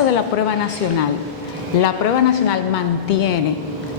caso de la prueba nacional mantiene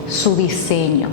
su diseño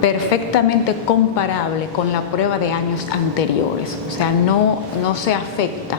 perfectamente comparable con la prueba de años anteriores, o sea, no se afecta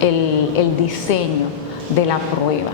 el diseño de la prueba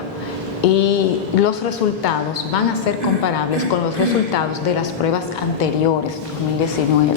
y los resultados van a ser comparables con los resultados de las pruebas anteriores, 2019,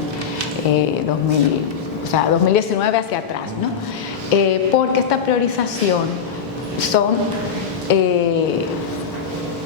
2019 hacia atrás, ¿no? Porque esta priorización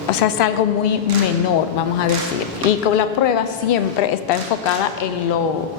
es algo muy menor, vamos a decir, y con la prueba siempre está enfocada en lo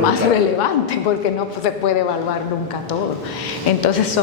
más relevante, porque no se puede evaluar nunca todo. Entonces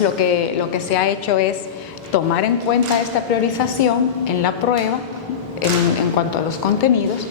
lo que se ha hecho es tomar en cuenta esta priorización en la prueba en cuanto a los contenidos,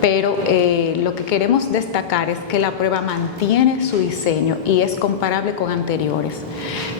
pero lo que queremos destacar es que la prueba mantiene su diseño y es comparable con anteriores.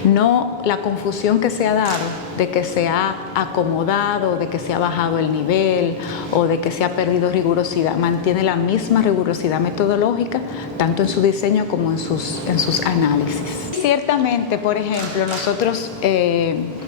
No la confusión que se ha dado de que se ha acomodado, de que se ha bajado el nivel o de que se ha perdido rigurosidad. Mantiene la misma rigurosidad metodológica, tanto en su diseño como en sus análisis. Ciertamente, por ejemplo, nosotros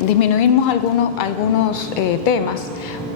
disminuimos algunos temas,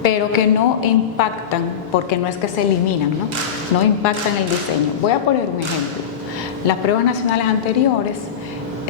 pero que no impactan, porque no es que se eliminan, no impactan el diseño. Voy a poner un ejemplo. Las pruebas nacionales anteriores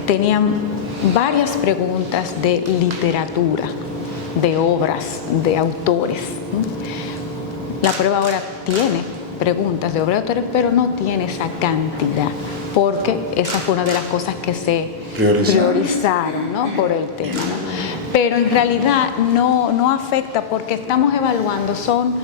tenían varias preguntas de literatura, de obras, de autores. La prueba ahora tiene preguntas de obras de autores, pero no tiene esa cantidad, porque esa fue una de las cosas que se priorizaron, ¿no? Por el tema, ¿no? Pero en realidad no afecta, porque estamos evaluando son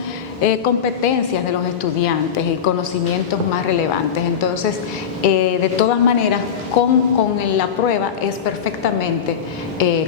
competencias de los estudiantes y conocimientos más relevantes. Entonces, de todas maneras, con la prueba es perfectamente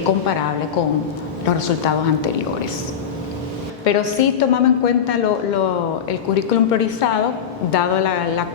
comparable con los resultados anteriores. Pero sí tomamos en cuenta el currículum priorizado, dado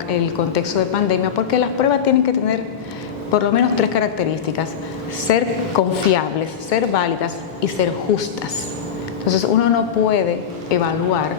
el contexto de pandemia, porque las pruebas tienen que tener por lo menos 3 características: ser confiables, ser válidas y ser justas. Entonces uno no puede evaluar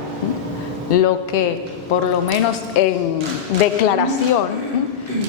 lo que por lo menos en declaración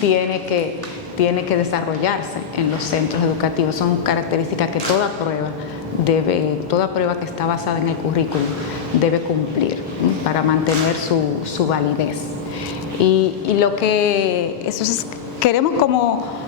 tiene que desarrollarse en los centros educativos. Son características que toda prueba que está basada en el currículum debe cumplir para mantener su validez. Y lo que eso es, queremos como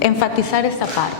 enfatizar esa parte,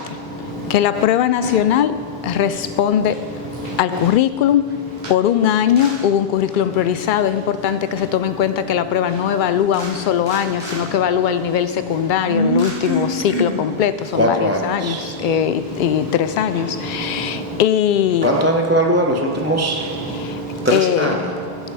que la prueba nacional responde al currículum. Por un año hubo un currículum priorizado. Es importante que se tome en cuenta que la prueba no evalúa un solo año, sino que evalúa el nivel secundario, el último ciclo completo, son varios años y 3 años. ¿Cuántos años que evalúa? ¿Los últimos 3 años?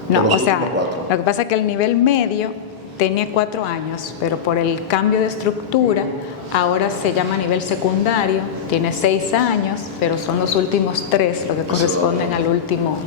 No, o sea, lo que pasa es que el nivel medio tenía 4 años, pero por el cambio de estructura ahora se llama nivel secundario, tiene 6 años, pero son los últimos 3 lo que corresponden al último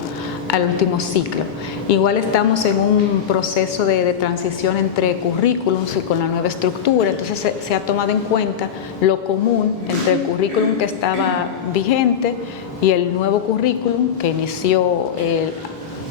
ciclo. Igual estamos en un proceso de transición entre currículums y con la nueva estructura, entonces se ha tomado en cuenta lo común entre el currículum que estaba vigente y el nuevo currículum que inició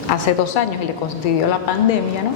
hace 2 años y le coincidió la pandemia, ¿no?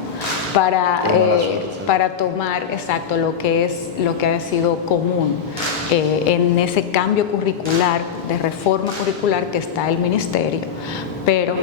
Para tomar exacto lo que ha sido común en ese cambio curricular, de reforma curricular que está el ministerio. Pero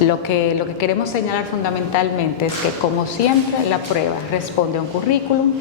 lo que queremos señalar fundamentalmente es que, como siempre, la prueba responde a un currículum,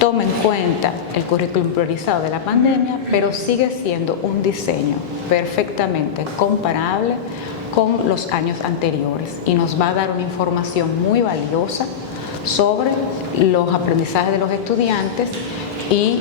toma en cuenta el currículum priorizado de la pandemia, pero sigue siendo un diseño perfectamente comparable con los años anteriores y nos va a dar una información muy valiosa sobre los aprendizajes de los estudiantes y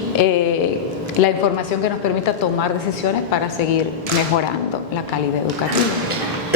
la información que nos permita tomar decisiones para seguir mejorando la calidad educativa.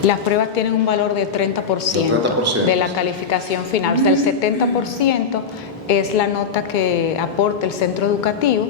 Las pruebas tienen un valor de 30% de la calificación final, o sea, el 70% es la nota que aporta el centro educativo,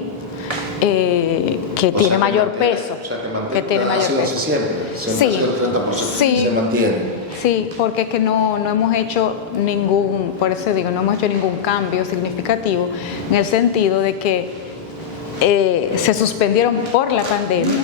que tiene mayor peso. Que tiene mayor peso. Siempre Sí, el 30%, sí, se mantiene. Sí, porque es que no hemos hecho por eso digo, no hemos hecho ningún cambio significativo, en el sentido de que se suspendieron por la pandemia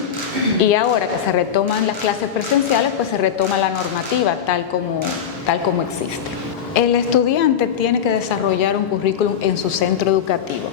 y ahora que se retoman las clases presenciales, pues se retoma la normativa tal como existe. El estudiante tiene que desarrollar un currículum en su centro educativo,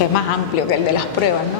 que es más amplio que el de las pruebas, ¿no?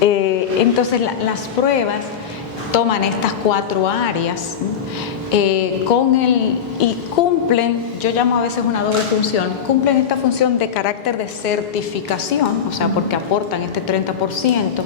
Entonces las pruebas toman estas 4 áreas y cumplen, yo llamo a veces una doble función, cumplen esta función de carácter de certificación, o sea, porque aportan este 30%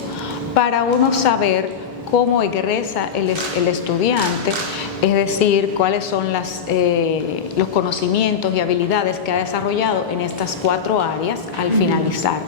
para uno saber cómo egresa el estudiante, es decir, cuáles son los conocimientos y habilidades que ha desarrollado en estas 4 áreas al finalizar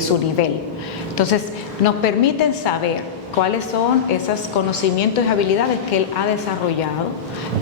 su nivel. Entonces, nos permiten saber cuáles son esos conocimientos y habilidades que él ha desarrollado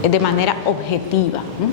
de manera objetiva, ¿no?,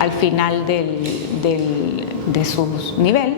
al final de su nivel,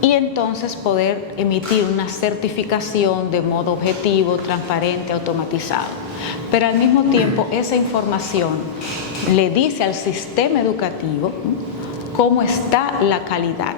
y entonces poder emitir una certificación de modo objetivo, transparente, automatizado. Pero al mismo tiempo esa información le dice al sistema educativo, ¿no?, cómo está la calidad.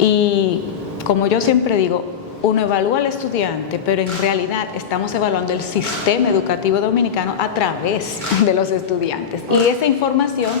Y como yo siempre digo, uno evalúa al estudiante, pero en realidad estamos evaluando el sistema educativo dominicano a través de los estudiantes. Y esa información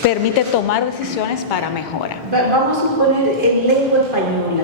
permite tomar decisiones para mejorar. Vamos a suponer en lengua española.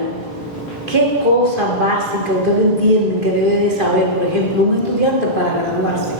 ¿Qué cosa básica ustedes entienden que debe de saber, por ejemplo, un estudiante para graduarse?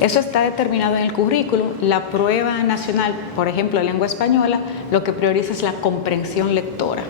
Eso está determinado en el currículum. La prueba nacional, por ejemplo, de lengua española, lo que prioriza es la comprensión lectora.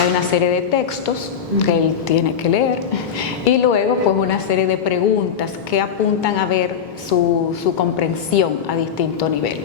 Hay una serie de textos que él tiene que leer y luego pues una serie de preguntas que apuntan a ver su comprensión a distinto nivel.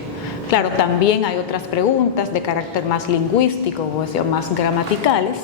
Claro, también hay otras preguntas de carácter más lingüístico o más gramaticales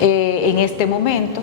en este momento,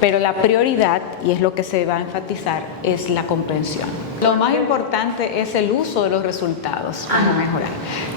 pero la prioridad, y es lo que se va a enfatizar, es la comprensión. Lo más importante es el uso de los resultados para mejorar.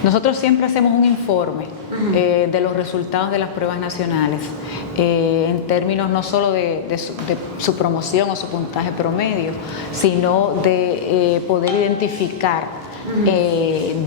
Nosotros siempre hacemos un informe de los resultados de las pruebas nacionales, en términos no solo de su promoción o su puntaje promedio, sino de poder identificar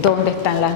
dónde están las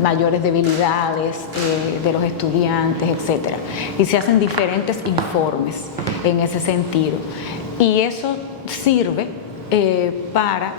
mayores debilidades de los estudiantes, etc. Y se hacen diferentes informes en ese sentido. Y eso sirve para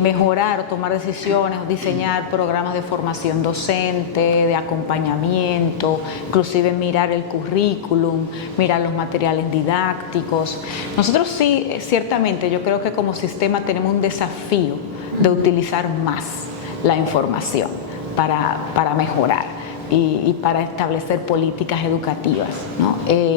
mejorar o tomar decisiones o diseñar programas de formación docente, de acompañamiento, inclusive mirar el currículum, mirar los materiales didácticos. Nosotros sí, ciertamente, yo creo que como sistema tenemos un desafío de utilizar más la información para mejorar y para establecer políticas educativas, ¿no?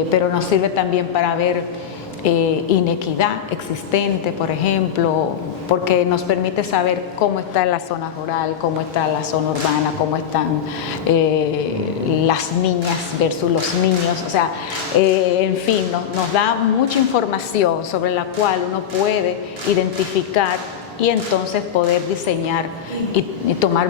Pero nos sirve también para ver inequidad existente, por ejemplo, porque nos permite saber cómo está la zona rural, cómo está la zona urbana, cómo están las niñas versus los niños, o sea, en fin, nos da mucha información sobre la cual uno puede identificar y entonces poder diseñar y tomar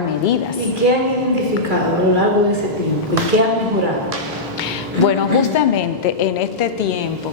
medidas. ¿Y qué han identificado a lo largo de ese tiempo? ¿Y qué han mejorado? Bueno, justamente en este tiempo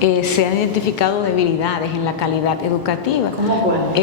se han identificado debilidades en la calidad educativa. ¿Cómo cuál?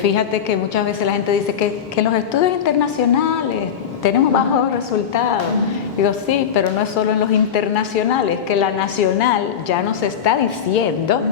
Fíjate que muchas veces la gente dice que los estudios internacionales tenemos bajos resultados. Digo, sí, pero no es solo en los internacionales, que la nacional ya nos está diciendo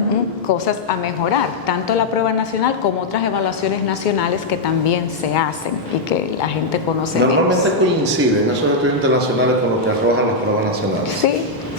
cosas a mejorar, tanto la prueba nacional como otras evaluaciones nacionales que también se hacen y que la gente conoce. Normalmente coinciden esos estudios internacionales con lo que arrojan las pruebas nacionales.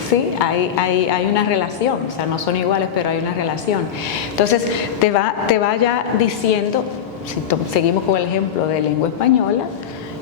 Sí, hay una relación, o sea, no son iguales, pero hay una relación. Entonces, te va ya diciendo, si seguimos con el ejemplo de lengua española,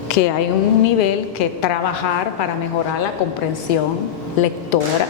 que hay un nivel que trabajar para mejorar la comprensión lectora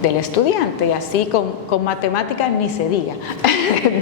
del estudiante, y así con matemáticas ni se diga,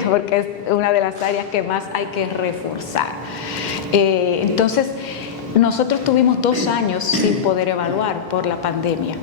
porque es una de las áreas que más hay que reforzar. Entonces, nosotros tuvimos 2 años sin poder evaluar por la pandemia.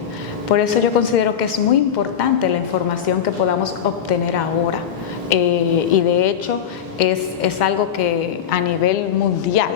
Por eso yo considero que es muy importante la información que podamos obtener ahora. Y de hecho es algo que a nivel mundial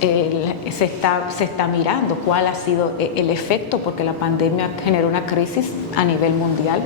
se está mirando cuál ha sido el efecto, porque la pandemia generó una crisis a nivel mundial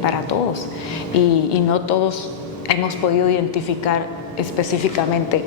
para todos. Y no todos hemos podido identificar específicamente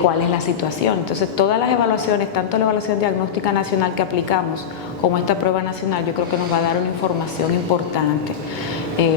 cuál es la situación. Entonces, todas las evaluaciones, tanto la evaluación diagnóstica nacional que aplicamos como esta prueba nacional, yo creo que nos va a dar una información importante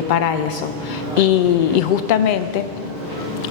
para eso. Y justamente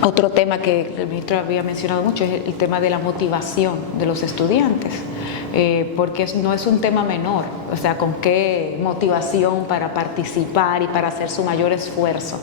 otro tema que el ministro había mencionado mucho es el tema de la motivación de los estudiantes, porque no es un tema menor, o sea, con qué motivación para participar y para hacer su mayor esfuerzo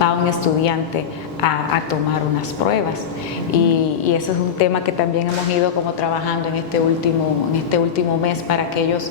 va un estudiante a tomar unas pruebas. Y eso es un tema que también hemos ido como trabajando en este último mes para que ellos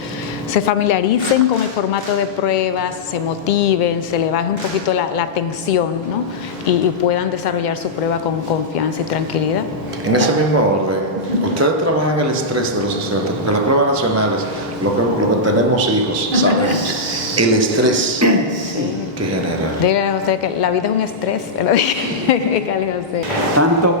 se familiaricen con el formato de pruebas, se motiven, se le baje un poquito la tensión, ¿no? y puedan desarrollar su prueba con confianza y tranquilidad. En ese mismo orden, ustedes trabajan el estrés de los estudiantes, porque las pruebas nacionales, lo que tenemos hijos, sabemos, el estrés que genera. Dígale a usted que la vida es un estrés, ¿verdad? Dígale a usted. Tanto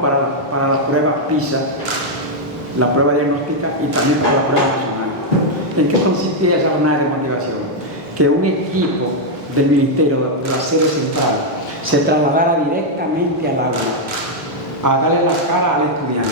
para la prueba PISA, la prueba diagnóstica y también para la prueba nacional. ¿En qué consistía esa jornada de motivación? Que un equipo del Ministerio, de la sede central, se trasladara directamente al aula a darle la cara al estudiante,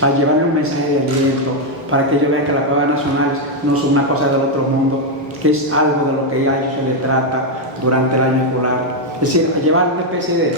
para llevarle un mensaje de aliento, para que ellos vean que las pruebas nacionales no son una cosa del otro mundo, que es algo de lo que a ellos se les trata durante el año escolar. Es decir, llevar una especie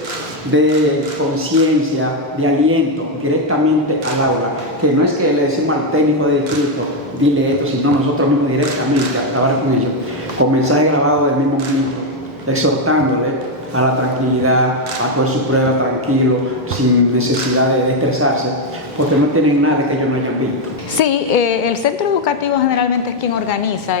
de conciencia, de aliento directamente al aula, que no es que le decimos al técnico de distrito, dile esto, sino nosotros mismos directamente a trabajar con ellos, con mensaje grabado del mismo ministro, exhortándole a la tranquilidad, a coger su prueba tranquilo, sin necesidad de estresarse, porque no tienen nada que ellos no hayan visto. Sí, el centro educativo generalmente es quien organiza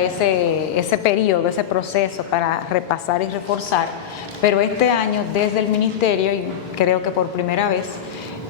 ese periodo, ese proceso para repasar y reforzar, pero este año desde el ministerio, y creo que por primera vez,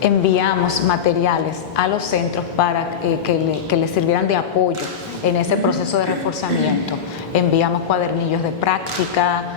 enviamos materiales a los centros para que les sirvieran de apoyo en ese proceso de reforzamiento. Enviamos cuadernillos de práctica,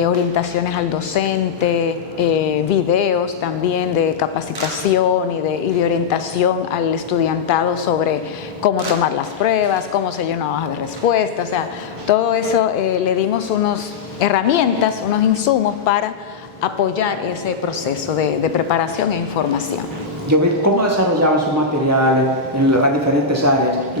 orientaciones al docente, videos también de capacitación y de orientación al estudiantado sobre cómo tomar las pruebas, cómo se llena una hoja de respuesta, o sea, todo eso le dimos unas herramientas, unos insumos para apoyar ese proceso de preparación e información. Yo vi cómo desarrollaban sus materiales en las diferentes áreas, y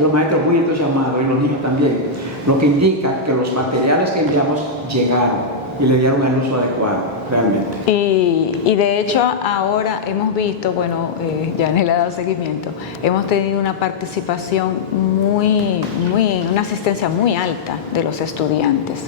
los maestros muy entusiasmados y los niños también, lo que indica que los materiales que enviamos llegaron y le dieron el uso adecuado, realmente. Y de hecho ahora hemos visto, bueno, Yanel ha dado seguimiento, hemos tenido una participación una asistencia muy alta de los estudiantes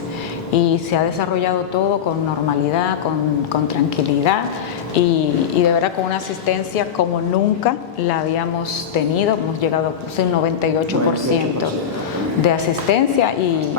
y se ha desarrollado todo con normalidad, con tranquilidad y de verdad con una asistencia como nunca la habíamos tenido. Hemos llegado a un 98% de asistencia y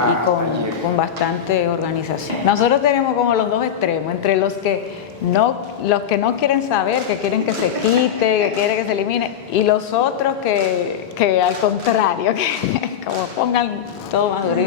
con bastante organización. Nosotros tenemos como los dos extremos, entre los que no quieren saber, que quieren que se quite, que quieren que se elimine, y los otros que al contrario, que como pongan todo más duro,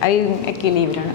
hay un equilibrio, ¿no?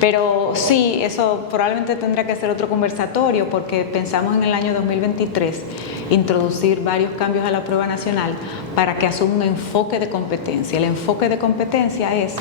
Pero sí, eso probablemente tendrá que ser otro conversatorio porque pensamos en el año 2023 introducir varios cambios a la prueba nacional para que asuma un enfoque de competencia. El enfoque de competencia es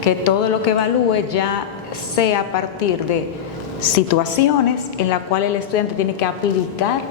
que todo lo que evalúe ya sea a partir de situaciones en las cuales el estudiante tiene que aplicar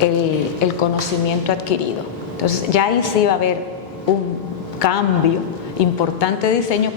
el conocimiento adquirido. Entonces ya ahí sí va a haber un cambio importante de diseño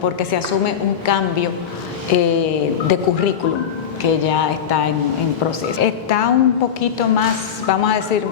porque se asume un cambio de currículum que ya está en proceso. Está un poquito más, vamos a decir,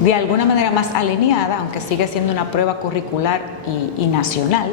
de alguna manera más alineada, aunque sigue siendo una prueba curricular y nacional,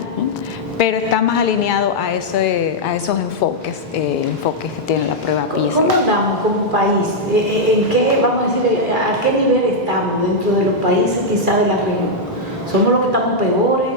pero está más alineado a esos enfoques que tiene la prueba PISA. ¿Cómo estamos como país? ¿En qué, vamos a decir, a qué nivel estamos dentro de los países quizás de la región? ¿Somos los que estamos peores,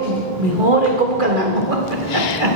mejores? ¿Cómo que andamos?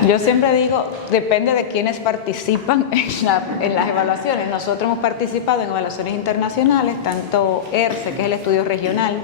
Yo siempre digo, depende de quienes participan en las evaluaciones. Nosotros hemos participado en evaluaciones internacionales, tanto ERCE, que es el estudio regional,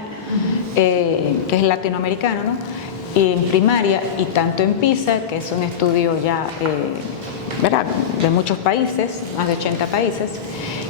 que es latinoamericano, ¿no? Y en primaria, y tanto en PISA, que es un estudio ya ¿verdad? De muchos países, más de 80 países,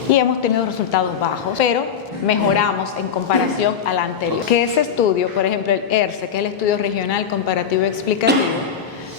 y hemos tenido resultados bajos, pero mejoramos en comparación al anterior. Que ese estudio, por ejemplo el ERCE, que es el estudio regional comparativo y explicativo,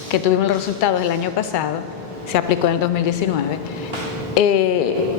que tuvimos los resultados el año pasado, se aplicó en el 2019,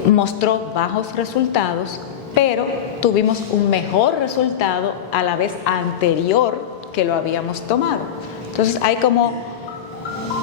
mostró bajos resultados, pero tuvimos un mejor resultado a la vez anterior que lo habíamos tomado. Entonces hay como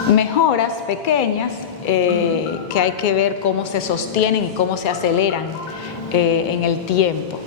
mejoras pequeñas que hay que ver cómo se sostienen y cómo se aceleran en el tiempo,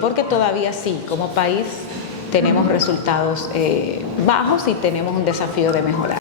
porque todavía sí, como país tenemos resultados bajos y tenemos un desafío de mejorar.